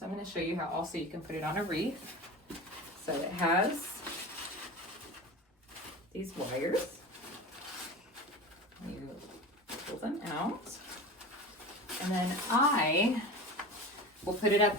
So I'm going to show you how also you can put it on a wreath. So it has these wires. You pull them out. And then I will put it at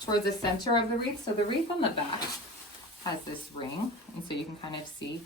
towards the center of the wreath. So the wreath on the back has this ring, and so you can kind of see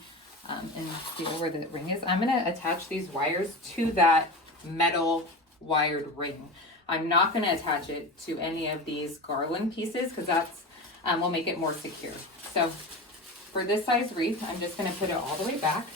and feel where the ring is. I'm going to attach these wires to that metal wired ring. I'm not going to attach it to any of these garland pieces because that's will make it more secure. So for this size wreath, I'm just going to put it all the way back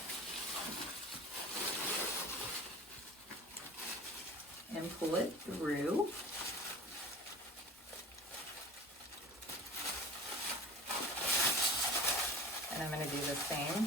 and pull it through. And I'm going to do the same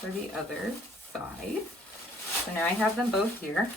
for the other side. So now I have them both here.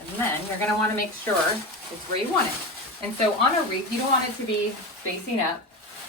And then you're going to want to make sure it's where you want it. And so on a wreath, you don't want it to be facing up.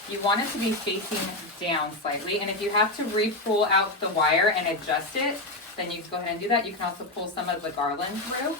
You want it to be facing down slightly. And if you have to re-pull out the wire and adjust it, then you go ahead and do that. You can also pull some of the garland through.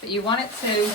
But you want it to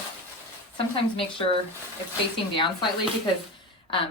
sometimes make sure it's facing down slightly because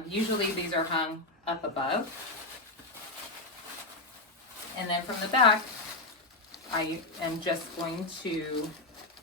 usually these are hung up above. And then from the back, I am just going to,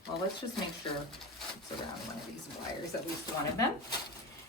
well, let's just make sure it's around one of these wires, at least one of them.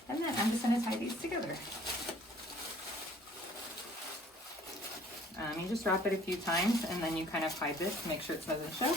And then I'm just going to tie these together. You just wrap it a few times and then you kind of hide this to make sure it doesn't show.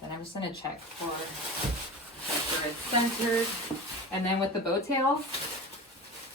Then I'm just going to check for make sure it's centered. And then with the bow tails,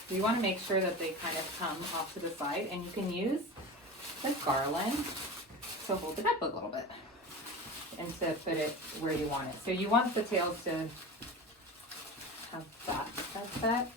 you want to make sure that they kind of come off to the side, and you can use the garland to hold it up a little bit and to put it where you want it. So you want the tails to have that effect.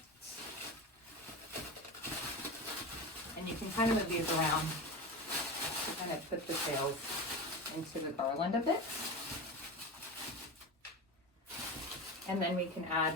And you can kind of move these around to kind of put the tails into the garland a bit. And then we can add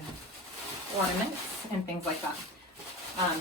ornaments and things like that.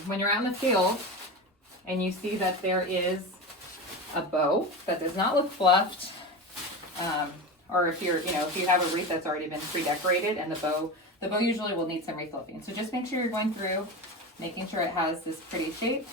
When you're out in the field and you see that there is a bow that does not look fluffed, or if you have a wreath that's already been pre-decorated and the bow usually will need some refluffing. So just make sure you're going through, making sure it has this pretty shape.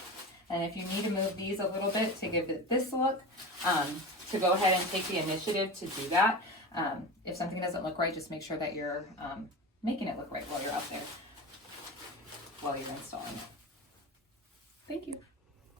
And if you need to move these a little bit to give it this look, to go ahead and take the initiative to do that. If something doesn't look right, just make sure that you're making it look right while you're out there, while you're installing it. Thank you.